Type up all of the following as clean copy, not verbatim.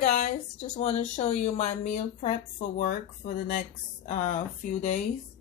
Guys, just want to show you my meal prep for work for the next few days.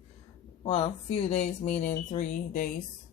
Well, few days meaning 3 days.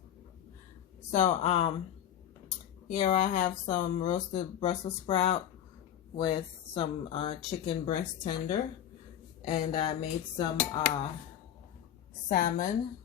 So here I have some roasted Brussels sprout with some chicken breast tender, and I made some salmon.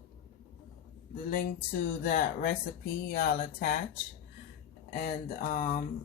The link to that recipe I'll attach. And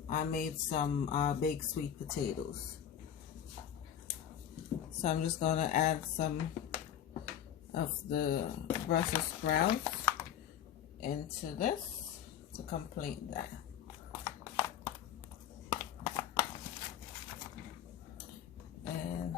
I made some baked sweet potatoes. So I'm just going to add some of the Brussels sprouts into this to complete that. And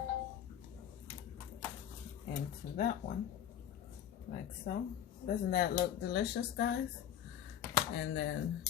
into that one, like so. Doesn't that look delicious, guys? And then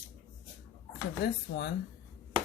for this one, I'll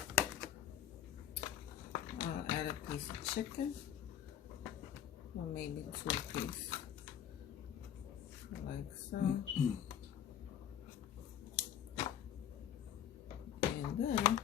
add a piece of chicken, or maybe 2 pieces, like so. And then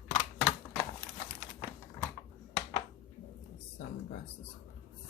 some Brussels sprouts.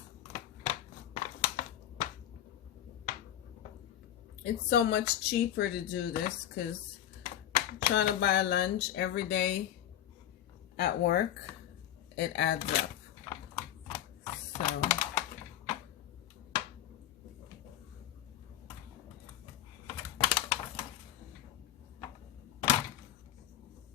It's so much cheaper to do this because trying to buy lunch every day at work, it adds up. So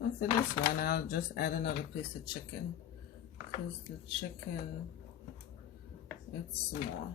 and for this one, I'll just add another piece of chicken because the chicken, it's small.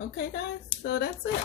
Okay, guys, so that's it.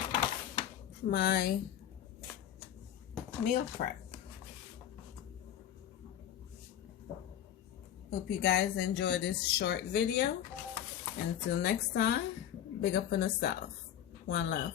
My meal prep. Hope you guys enjoyed this short video. Until next time, big up on yourself. One love.